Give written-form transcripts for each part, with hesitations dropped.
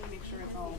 let me make sure it's all.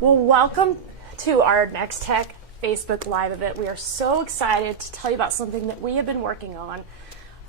Well, welcome to our Nex-Tech Facebook Live event. We are so excited to tell you about something that we have been working on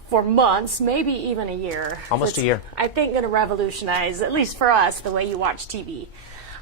for months, maybe even a year. Almost a year. I think going to revolutionize, at least for us, the way you watch TV.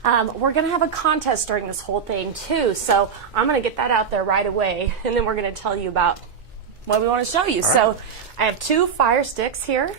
We're going to have a contest during this whole thing too, so I'm going to get that out there right away, and then we're going to tell you about what we want to show you. So I have 2 Fire Sticks here,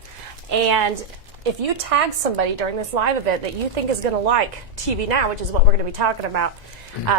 and if you tag somebody during this live event that you think is going to like TV Now, which is what we're going to be talking about,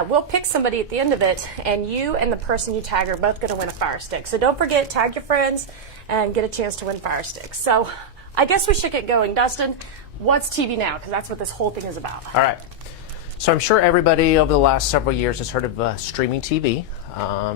we'll pick somebody at the end of it, and you and the person you tag are both going to win a Fire Stick. So don't forget, tag your friends and get a chance to win Fire Sticks. So I guess we should get going. Dustin, what's TV Now? Because that's what this whole thing is about. All right. So I'm sure everybody over the last several years has heard of streaming TV.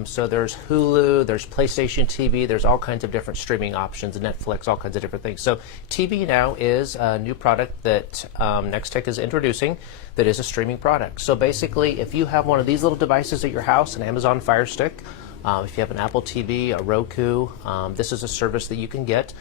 So there's Hulu, there's PlayStation TV, there's all kinds of different streaming options, Netflix, all kinds of different things. So TV Now is a new product that Nex-Tech is introducing that is a streaming product. So basically, if you have one of these little devices at your house, an Amazon Fire Stick, if you have an Apple TV, a Roku, this is a service that you can get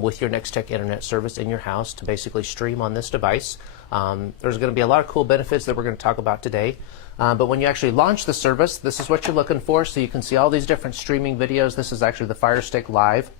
with your Nex-Tech internet service in your house to basically stream on this device. There's going to be a lot of cool benefits that we're going to talk about today. But when you actually launch the service, this is what you're looking for. So you can see all these different streaming videos. This is actually the Fire Stick Live,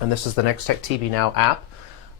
and this is the Nex-Tech TV Now app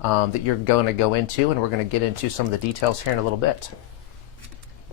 that you're going to go into, and we're going to get into some of the details here in a little bit.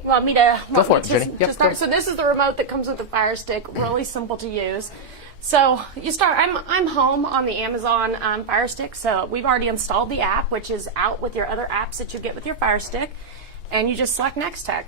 You want me to go for it, Jenny? To start? So this is the remote that comes with the Fire Stick. Really simple to use. So you start. I'm home on the Amazon Fire Stick. So we've already installed the app, which is out with your other apps that you get with your Fire Stick, and you just select Nex-Tech.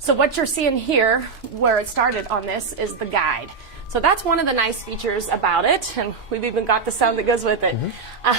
So what you're seeing here, where it started on this, is the guide. So that's one of the nice features about it, and we've even got the sound that goes with it.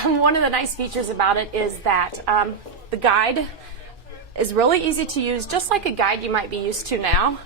One of the nice features about it is that the guide is really easy to use, just like a guide you might be used to now.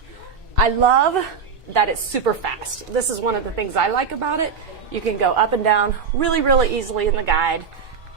I love that it's super fast. This is one of the things I like about it. You can go up and down really, really easily in the guide.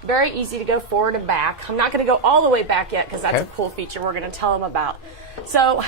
Very easy to go forward and back. I'm not going to go all the way back yet because that's a cool feature we're going to tell them about. So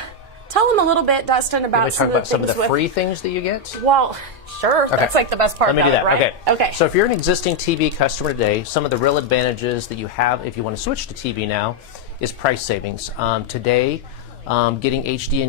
tell them a little bit, Dustin, about some of the free things that you get? Well, sure. Okay. That's like the best part about it, right? Okay. So if you're an existing TV customer today, some of the real advantages that you have if you want to switch to TV Now is price savings. Today, getting HD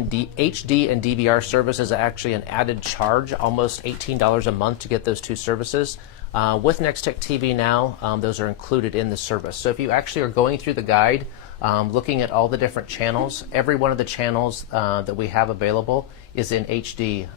and DVR service is actually an added charge, almost $18 a month to get those 2 services. With Nex-Tech TV Now, those are included in the service. So if you actually are going through the guide, looking at all the different channels, every one of the channels that we have available is in HD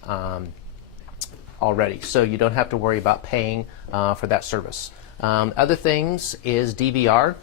already. So you don't have to worry about paying for that service. Other things is DVR.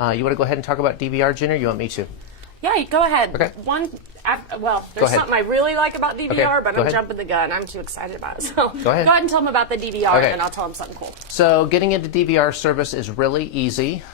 You want to go ahead and talk about DVR, Jen, or you want me to? Yeah, go ahead. Okay. There's something I really like about DVR, but I'm jumping the gun. I'm too excited about it. So go ahead and tell them about the DVR, and then I'll tell them something cool. So getting into DVR service is really easy.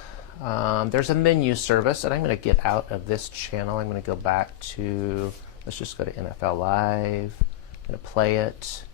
There's a menu service, and I'm going to get out of this channel. I'm going to go back to, let's just go to NFL Live. I'm going to play it.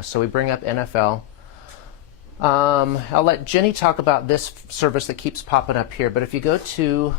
So we bring up NFL. I'll let Jenny talk about this service that keeps popping up here, but if you go to...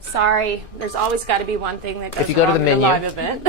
Sorry, there's always got to be one thing that goes if you go to the menu, live event.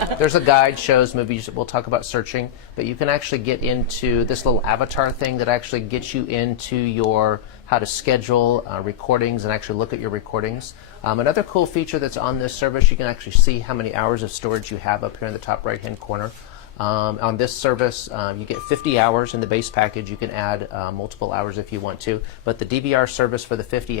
there's a guide, shows, movies. We'll talk about searching, but you can actually get into this little avatar thing that actually gets you into your how to schedule recordings and actually look at your recordings. Another cool feature that's on this service, you can actually see how many hours of storage you have up here in the top right-hand corner. On this service, you get 50 hours in the base package. You can add multiple hours if you want to, but the DVR service for the 50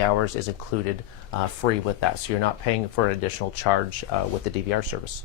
hours is included free with that, so you're not paying for an additional charge with the DVR service.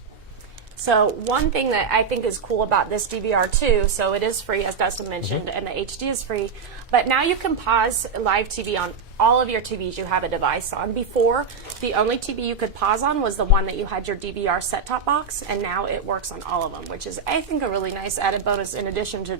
So one thing that I think is cool about this DVR too, so it is free, as Dustin mentioned, and the HD is free, but now you can pause live TV on all of your TVs you have a device on. Before, the only TV you could pause on was the one that you had your DVR set-top box, and now it works on all of them, which is, I think, a really nice added bonus in addition to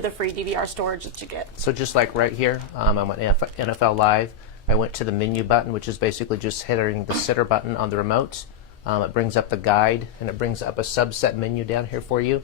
the free DVR storage that you get. So just like right here, I'm on NFL Live. I went to the menu button, which is basically just hitting the center button on the remote. It brings up the guide, and it brings up a subset menu down here for you.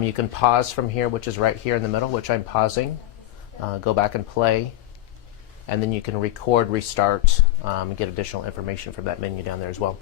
You can pause from here, which is right here in the middle, which I'm pausing. Go back and play. and then you can record, restart, and get additional information from that menu down there as well.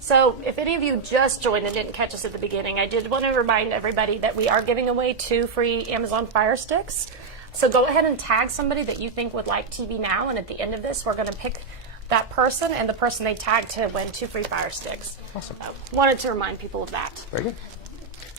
So if any of you just joined and didn't catch us at the beginning, I did want to remind everybody that we are giving away 2 free Amazon Fire Sticks. So go ahead and tag somebody that you think would like TV Now, and at the end of this, we're going to pick that person and the person they tag to win 2 free Fire Sticks. Awesome. So wanted to remind people of that. Very good.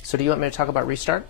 So do you want me to talk about restart?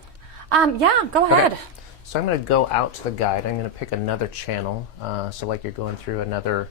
Yeah, go ahead. Okay. So I'm going to go out to the guide. I'm going to pick another channel. So like you're going through another.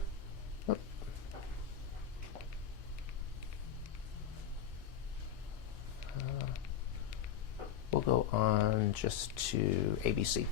We'll go on just to ABC.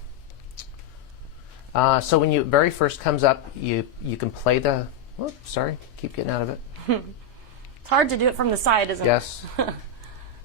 So when you very first comes up, you can play the. Whoops, sorry, keep getting out of it. It's hard to do it from the side, isn't it? Yes.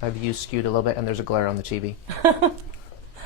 My view skewed a little bit, and there's a glare on the TV. All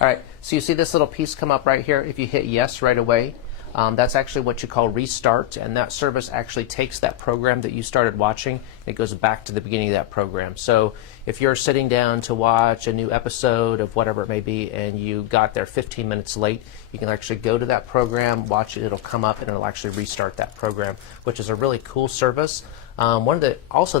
right, so you see this little piece come up right here. If you hit yes right away, that's actually what you call restart, and that service actually takes that program that you started watching, and it goes back to the beginning of that program. So if you're sitting down to watch a new episode of whatever it may be, and you got there 15 minutes late, you can actually go to that program, watch it, it'll come up, and it'll actually restart that program, which is a really cool service. One of the also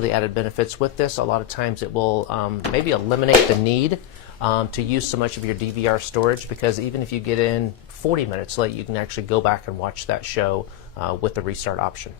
the added benefits with this, a lot of times it will maybe eliminate the need to use so much of your DVR storage, because even if you get in 40 minutes late, you can actually go back and watch that show with the restart option.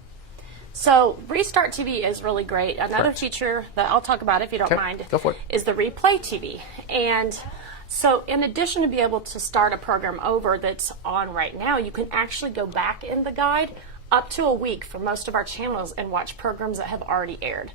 So Restart TV is really great. Another Correct. feature that I'll talk about, if you don't Okay, mind, go for it. is the Replay TV. And so in addition to be able to start a program over that's on right now, you can actually go back in the guide up to a week for most of our channels and watch programs that have already aired.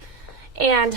And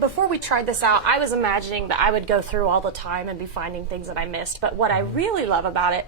before we tried this out, I was imagining that I would go through all the time and be finding things that I missed. But what I really love about it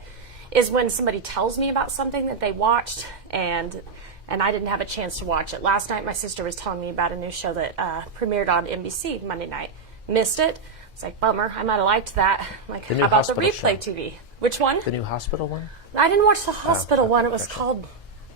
is when somebody tells me about something that they watched and I didn't have a chance to watch it. Last night, my sister was telling me about a new show that premiered on NBC Monday night. Missed it. It's like, bummer. I might have liked that. Like, The new how about the hospital Replay show. TV? Which one? The new hospital one? I didn't watch the hospital one. It was gotcha. called,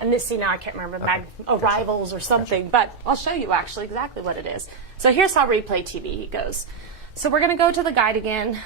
and this, see, now I can't remember, Arrivals or something, but I'll show you actually exactly what it is. So here's how Replay TV goes. So we're going to go to the guide again.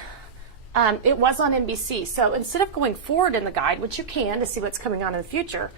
It was on NBC, so instead of going forward in the guide, which you can to see what's coming on in the future,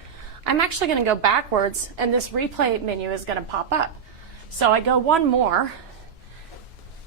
I'm actually going to go backwards, and this replay menu is going to pop up. So I go one more,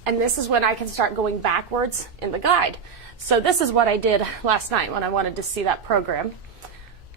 and this is when I can start going backwards in the guide. So this is what I did last night when I wanted to see that program.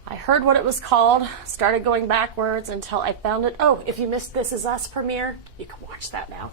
I heard what it was called, started going backwards until I found it. Oh, if you missed This Is Us premiere, you can watch that now.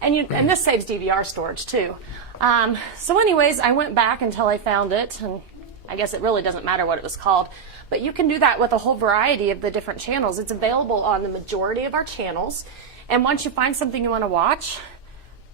And this saves DVR storage too. So anyways, I went back until I found it, and I guess it really doesn't matter what it was called. But you can do that with a whole variety of the different channels. It's available on the majority of our channels. And once you find something you want to watch,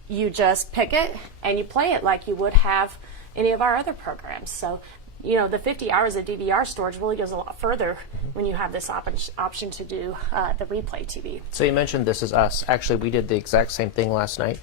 you just pick it and you play it like you would have any of our other programs. So, you know, the 50 hours of DVR storage really goes a lot further when you have this option to do the Replay TV. So you mentioned This Is Us. Actually, we did the exact same thing last night.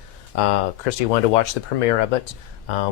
Christy wanted to watch the premiere of it.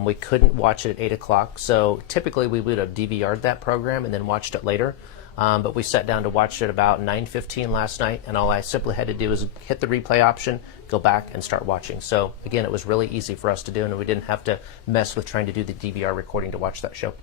We couldn't watch it at 8 o'clock, so typically we would have DVR'd that program and then watched it later. But we sat down to watch it about 9:15 last night, and all I simply had to do was hit the replay option, go back, and start watching. So again, it was really easy for us to do, and we didn't have to mess with trying to do the DVR recording to watch that show.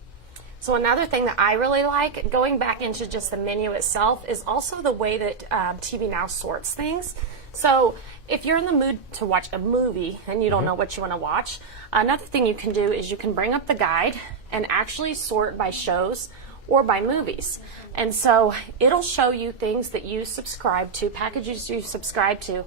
So another thing that I really like, going back into just the menu itself, is also the way that TV Now sorts things. So if you're in the mood to watch a movie and you don't know what you want to watch, another thing you can do is you can bring up the guide and actually sort by shows or by movies. And so it'll show you things that you subscribe to, packages you subscribe to,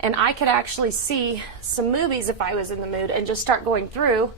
and I could actually see some movies if I was in the mood and just start going through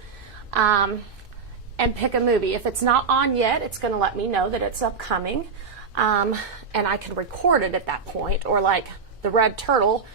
and pick a movie. If it's not on yet, it's going to let me know that it's upcoming, and I can record it at that point. Or like the Red Turtle,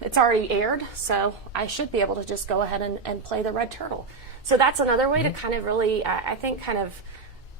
it's already aired, so I should be able to just go ahead and play the Red Turtle. So that's another way to kind of really, I think, kind of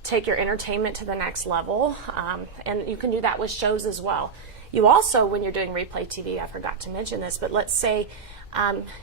take your entertainment to the next level, and you can do that with shows as well. You also, when you're doing Replay TV, I forgot to mention this, but let's say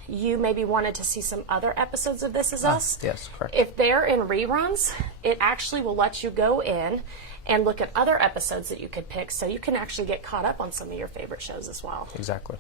you maybe wanted to see some other episodes of This Is Us. Yes, correct. If they're in reruns, it actually will let you go in and look at other episodes that you could pick, so you can actually get caught up on some of your favorite shows as well. Exactly.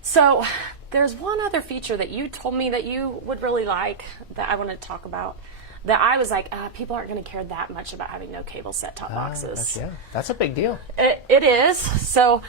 So there's one other feature that you told me that you would really like that I wanted to talk about. that I was like, people aren't going to care that much about having no cable set-top boxes. That's a big deal. It is. So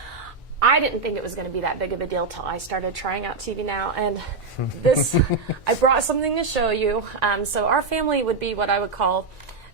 I didn't think it was going to be that big of a deal till I started trying out TV Now, and this I brought something to show you. So our family would be what I would call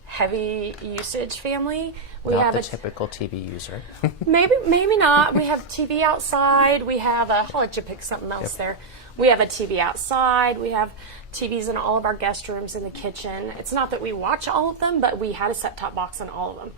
heavy usage family. We Not have the typical TV user. maybe not. We have TV outside. We have a. I'll let you pick something else there. We have a TV outside. We have TVs in all of our guest rooms, in the kitchen. It's not that we watch all of them, but we had a set-top box on all of them.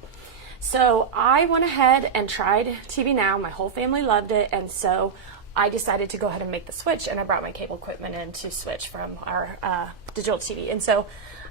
So I went ahead and tried TV Now. My whole family loved it, and so I decided to go ahead and make the switch, and I brought my cable equipment in to switch from our digital TV. And so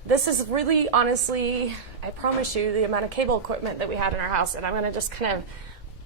this is really, honestly, I promise you, the amount of cable equipment that we had in our house, and I'm going to just kind of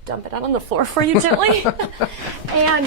dump it out on the floor for you gently. And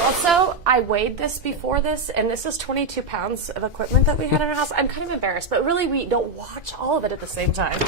also, I weighed this before this, and this is 22 pounds of equipment that we had in our house. I'm kind of embarrassed, but really we don't watch all of it at the same time.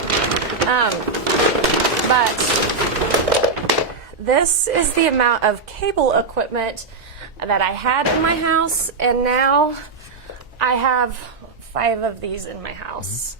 But this is the amount of cable equipment that I had in my house, and now I have 5 of these in my house.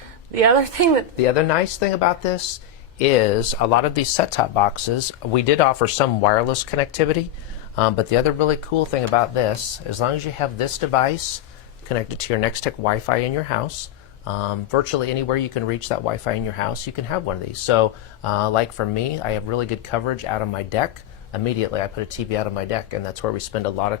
The other nice thing about this is a lot of these set-top boxes, we did offer some wireless connectivity, but the other really cool thing about this, as long as you have this device connected to your Nex-Tech Wi-Fi in your house, virtually anywhere you can reach that Wi-Fi in your house, you can have one of these. So like for me, I have really good coverage out on my deck. Immediately I put a TV out on my deck, and that's where we spend a lot of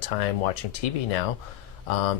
time watching TV now.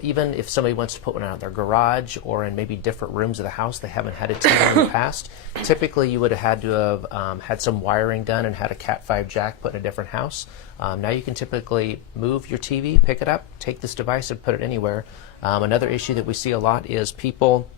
Even if somebody wants to put one out in their garage or in maybe different rooms of the house, they haven't had a TV in the past. Typically, you would have had to have had some wiring done and had a Cat 5 jack put in a different house. Now you can typically move your TV, pick it up, take this device and put it anywhere. Another issue that we see a lot is people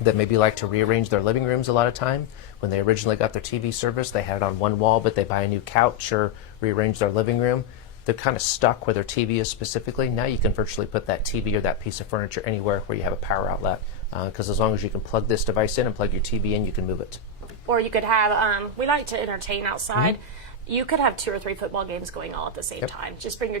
that maybe like to rearrange their living rooms a lot of time. When they originally got their TV service, they had it on one wall, but they buy a new couch or rearrange their living room. They're kind of stuck where their TV is specifically. Now you can virtually put that TV or that piece of furniture anywhere where you have a power outlet, because as long as you can plug this device in and plug your TV in, you can move it. Or you could have, we like to entertain outside. You could have 2 or 3 football games going all at the same time. Just bring your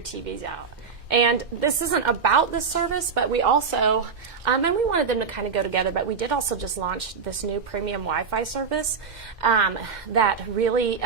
TVs out. And this isn't about this service, but we also, and we wanted them to kind of go together, but we did also just launch this new premium Wi-Fi service that really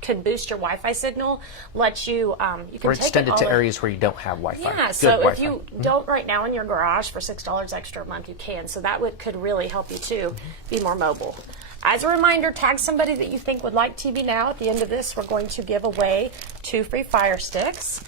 can boost your Wi-Fi signal, let you, you can or extend it to areas where you don't have Wi-Fi. Yeah, so if you don't right now in your garage for $6 extra a month, you can. So that could really help you too be more mobile. As a reminder, tag somebody that you think would like TV Now. At the end of this, we're going to give away 2 free Fire Sticks.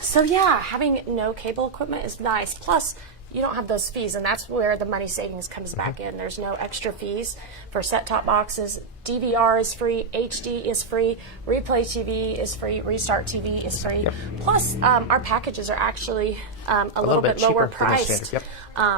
So yeah, having no cable equipment is nice. Plus, you don't have those fees, and that's where the money savings comes back in. There's no extra fees for set-top boxes. DVR is free, HD is free, Replay TV is free, Restart TV is free. Plus, our packages are actually a little bit lower priced.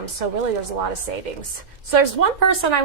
So really, there's a lot of savings. So there's one person we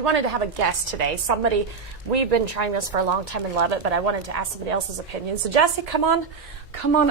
wanted to have a guest today. Somebody, we've been trying this for a long time and love it, but I wanted to ask somebody else's opinion. So Jesse, come on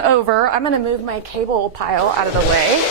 over. I'm going to move my cable pile out of the way.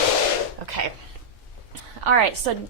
Okay. All right. So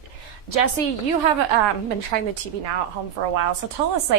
Jesse, you have been trying the TV Now at home for a while. So tell us,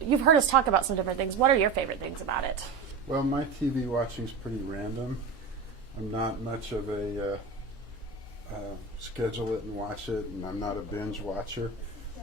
you've heard us talk about some different things. What are your favorite things about it? Well, my TV watching is pretty random. I'm not much of a schedule it and watch it, and I'm not a binge watcher.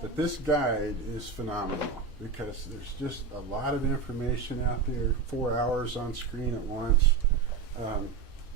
But this guide is phenomenal because there's just a lot of information out there, 4 hours on screen at once.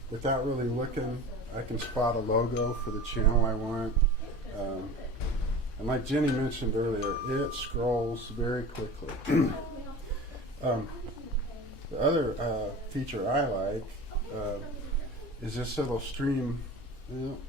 Without really looking, I can spot a logo for the channel I want. And like Jenny mentioned earlier, it scrolls very quickly. The other feature I like is this little stream.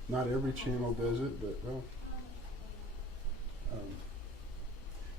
Not every channel does it, but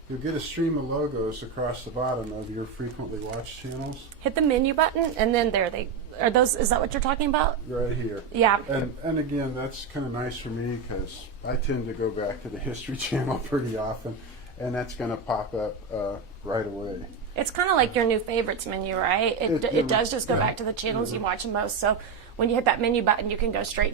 you'll get a stream of logos across the bottom of your frequently watched channels. Hit the menu button, and then there they are. Those, is that what you're talking about? Right here. Yeah. And again, that's kind of nice for me because I tend to go back to the History Channel pretty often, and that's going to pop up right away. It's kind of like your new favorites menu, right? It does just go back to the channels you watch the most. So when you hit that menu button, you can go straight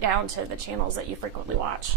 down to the channels that you frequently watch.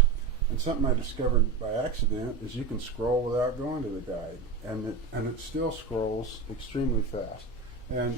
And something I discovered by accident is you can scroll without going to the guide, and it still scrolls extremely fast. And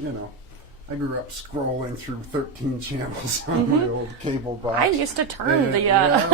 I grew up scrolling through 13 channels on my old cable box. I used to turn the How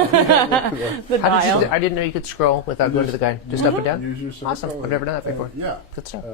dial. did you, I didn't know you could scroll without going to the guide. Just up and down? Use your Awesome. circle I've never done that before. yeah. Good stuff.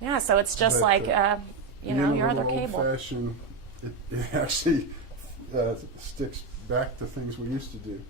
Yeah, so it's just But, like, you know, your other Old cable. fashioned, it actually sticks back to things we used to do.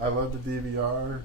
I love the DVR.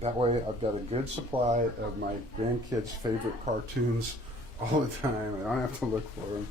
That way I've got a good supply of my grandkids' favorite cartoons all the time. I don't have to look for them.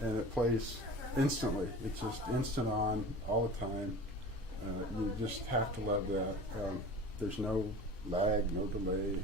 And it plays instantly. It's just instant on all the time. You just have to love that. There's no lag, no delay.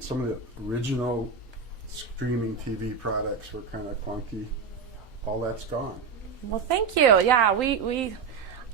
Some of the original streaming TV products were kind of clunky. All that's gone. Well, thank you. Yeah,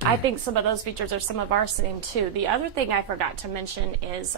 I think some of those features are some of our same too. The other thing I forgot to mention is,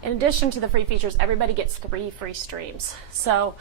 in addition to the free features, everybody gets 3 free streams. So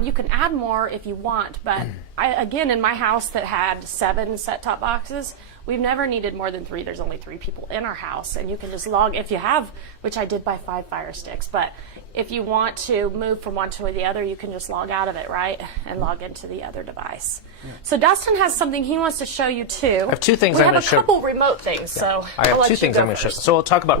you can add more if you want, but again, in my house that had 7 set-top boxes, we've never needed more than 3. There's only 3 people in our house, and you can just log, if you have, which I did buy 5 Fire Sticks, but if you want to move from one to the other, you can just log out of it, right, and log into the other device. Yeah. So Dustin has something he wants to show you too. I have 2 things we I'm going have to show. a couple remote things, so I I'll have let 2 you things go I'm going to show. first. So we'll talk about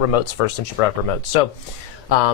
remotes first since you brought up remotes. So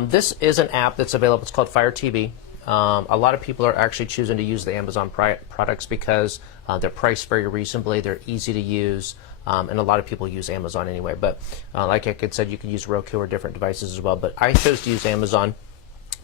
this is an app that's available. It's called Fire TV. A lot of people are actually choosing to use the Amazon products because they're priced very reasonably. They're easy to use. And a lot of people use Amazon anyway. But like I said, you can use Roku or different devices as well. But I chose to use Amazon.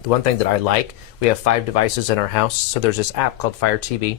The one thing that I like, we have 5 devices in our house. So there's this app called Fire TV.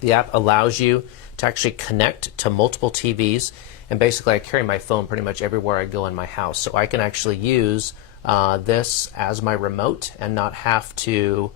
The app allows you to actually connect to multiple TVs. And basically, I carry my phone pretty much everywhere I go in my house. So I can actually use this as my remote and not have to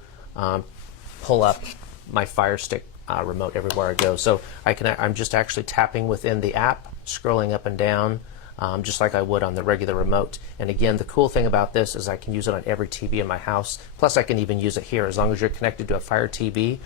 pull up my Fire Stick remote everywhere I go. So I'm just actually tapping within the app, scrolling up and down, just like I would on the regular remote. And again, the cool thing about this is I can use it on every TV in my house. Plus, I can even use it here. As long as you're connected to a Fire TV,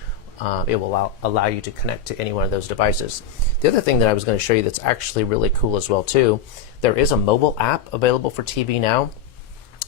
it will allow you to connect to any one of those devices. The other thing that I was going to show you that's actually really cool as well too, there is a mobile app available for TV now.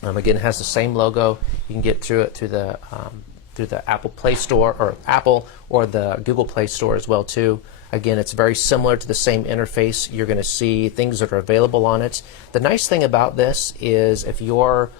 Again, it has the same logo. You can get through it through the Apple Play Store or Apple or the Google Play Store as well too. Again, it's very similar to the same interface. You're going to see things that are available on it. The nice thing about this is if you're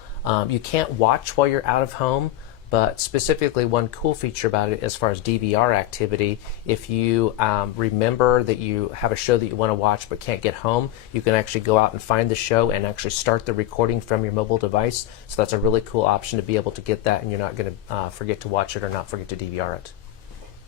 you can't watch while you're out of home, but specifically one cool feature about it as far as DVR activity, if you remember that you have a show that you want to watch but can't get home, you can actually go out and find the show and actually start the recording from your mobile device. So that's a really cool option to be able to get that, and you're not going to forget to watch it or not forget to DVR it.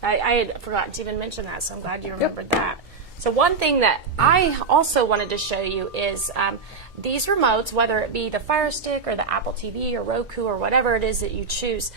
I had forgotten to even mention that, so I'm glad you remembered that. So one thing that I also wanted to show you is these remotes, whether it be the Fire Stick or the Apple TV or Roku or whatever it is that you choose,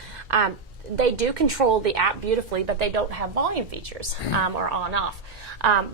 they do control the app beautifully, but they don't have volume features or on-off.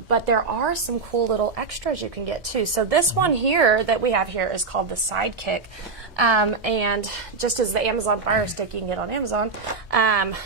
But there are some cool little extras you can get too. So this one here that we have here is called the Sidekick. And just as the Amazon Fire Stick you can get on Amazon,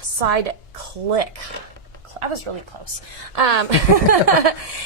Side Click. I was really close.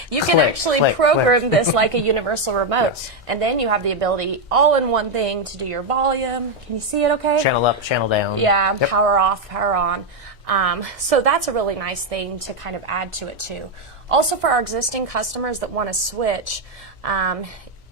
You can actually program this like a universal remote. Yes. And then you have the ability all in one thing to do your volume. Can you see it okay? Channel up, channel down. Yeah, yep. Power off, power on. So that's a really nice thing to kind of add to it too. Also for our existing customers that want to switch,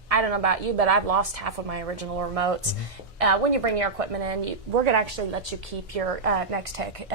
I don't know about you, but I've lost half of my original remotes. Mm-hmm. When you bring your equipment in, we're going to actually let you keep your Nex-Tech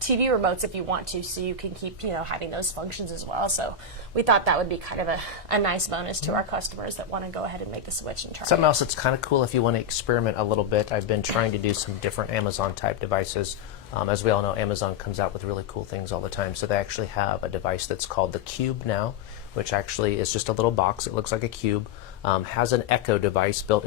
TV remotes if you want to, so you can keep, having those functions as well. So we thought that would be kind of a nice bonus to our customers that want to go ahead and make the switch and try Something else that's kind of cool if you want to experiment a little bit. I've been trying to do some different Amazon-type devices. As we all know, Amazon comes out with really cool things all the time. So they actually have a device that's called the Cube now, which actually is just a little box. It looks like a cube. Has an Echo device built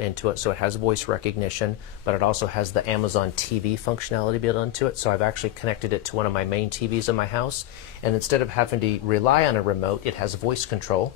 into it, so it has voice recognition, but it also has the Amazon TV functionality built into it. So I've actually connected it to one of my main TVs in my house, and instead of having to rely on a remote, it has voice control.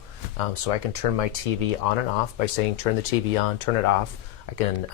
So I can turn my TV on and off by saying turn the TV on, turn it off. I can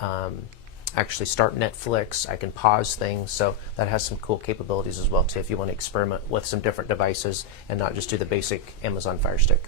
actually start Netflix. I can pause things. So that has some cool capabilities as well too if you want to experiment with some different devices and not just do the basic Amazon Fire Stick.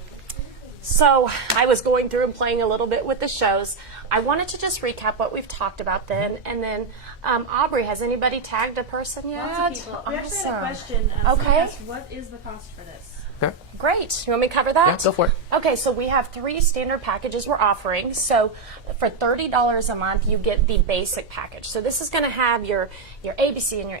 So I was going through and playing a little bit with the shows. I wanted to just recap what we've talked about then, and then Aubrey, has anybody tagged a person yet? Lots of people. We actually had a question. Okay. Someone asked, what is the cost for this? Okay. Great. You want me to cover that? Yeah, go for it. Okay, so we have 3 standard packages we're offering. So for $30 a month, you get the basic package. So this is going to have your ABC and your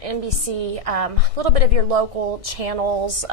NBC, a little bit of your local channels,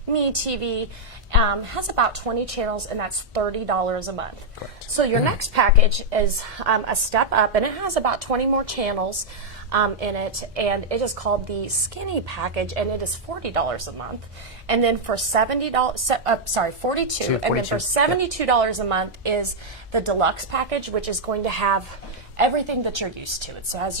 Me TV. Has about 20 channels, and that's $30 a month. Correct. So your next package is a step up, and it has about 20 more channels in it, and it is called the skinny package, and it is $40 a month. And then for $42, and then for $72 a month is the deluxe package, which is going to have everything that you're used to. It so has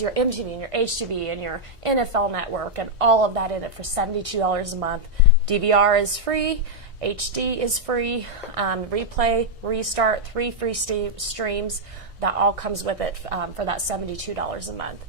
your MTV and your HTV and your NFL network and all of that in it for $72 a month. DVR is free. HD is free, replay, restart, 3 free streams. That all comes with it for that $72 a month.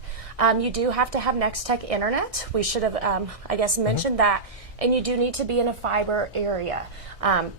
You do have to have Nex-Tech internet. We should have, I guess, mentioned that. And you do need to be in a fiber area. And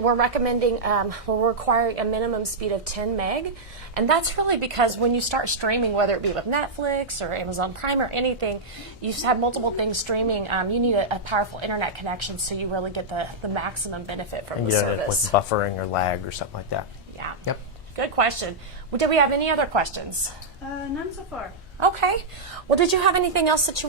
we're recommending, we're requiring a minimum speed of 10 meg. And that's really because when you start streaming, whether it be with Netflix or Amazon Prime or anything, you have multiple things streaming. You need a powerful internet connection so you really get the maximum benefit from And the you don't end up with service. buffering or lag or something like that. Yeah. Yep. Good question. Well, did we have any other questions? None so far. Okay. Well, did you have anything else that you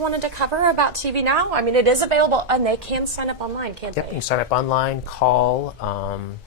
wanted to cover about TV Now? I mean, it is available, and they can sign up online, can't Yep, you they? can sign up online, call,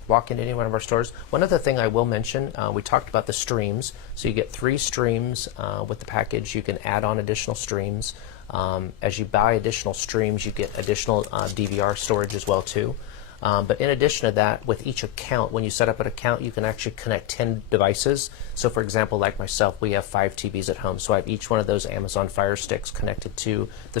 walk into any one of our stores. One other thing I will mention, we talked about the streams. So you get 3 streams with the package. You can add on additional streams. As you buy additional streams, you get additional DVR storage as well too. But in addition to that, with each account, when you set up an account, you can actually connect 10 devices. So for example, like myself, we have 5 TVs at home. So I have each one of those Amazon Fire Sticks connected to the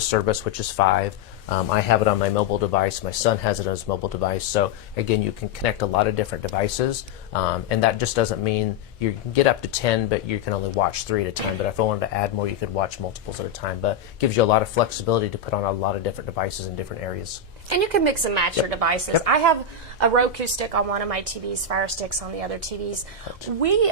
service, which is 5. I have it on my mobile device. My son has it on his mobile device. So again, you can connect a lot of different devices. And that just doesn't mean you can get up to 10, but you can only watch 3 at a time. But if I wanted to add more, you could watch multiples at a time. But it gives you a lot of flexibility to put on a lot of different devices in different areas. And you can mix and match your devices. Yep. I have a Roku stick on one of my TVs, Fire Sticks on the other TVs. We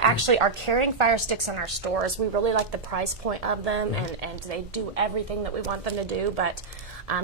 actually are carrying Fire Sticks in our stores. We really like the price point of them, and they do everything that we want them to do. But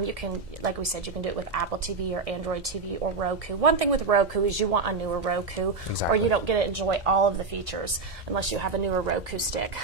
you can, like we said, you can do it with Apple TV or Android TV or Roku. One thing with Roku is you want a newer Roku, or you don't get to enjoy all of the features unless you have a newer Roku stick.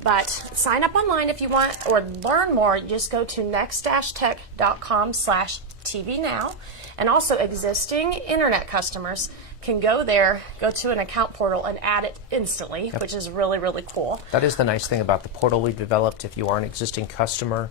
But sign up online if you want, or learn more. Just go to nex-tech.com/tvnow. And also existing internet customers can go there, go to an account portal and add it instantly, which is really, really cool. That is the nice thing about the portal we developed. If you are an existing customer,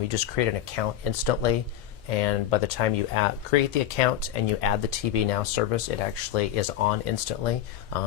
you just create an account instantly. And by the time you create the account and you add the TV Now service, it actually is on instantly.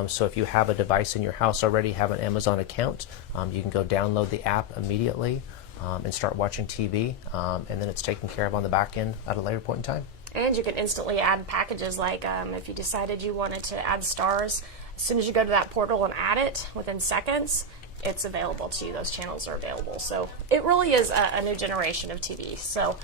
So if you have a device in your house already, have an Amazon account, you can go download the app immediately and start watching TV. And then it's taken care of on the back end at a later point in time. And you can instantly add packages like if you decided you wanted to add stars, as soon as you go to that portal and add it, within seconds, it's available to you. Those channels are available. So it really is a new generation of TV. So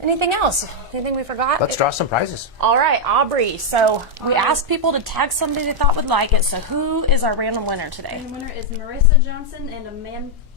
anything else? Anything we forgot? Let's draw some prizes. All right, Aubrey. So we asked people to tag somebody they thought would like it. So who is our random winner today? The winner is Marissa Johnson and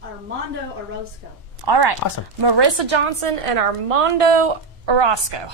Armando Orozco. All right. Awesome. Marissa Johnson and Armando Orozco.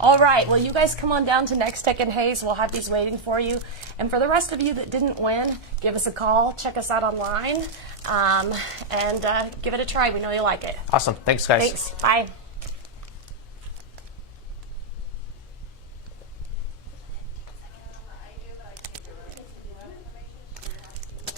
All right. Well, you guys come on down to Nex-Tech and Hayes. We'll have these waiting for you. And for the rest of you that didn't win, give us a call. Check us out online. And give it a try. We know you like it. Awesome. Thanks, guys. Thanks. Bye.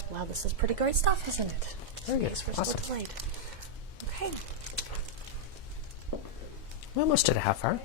Wow, this is pretty great stuff, isn't it? Very good. Thanks for Awesome. delayed. Okay. We almost did a half hour.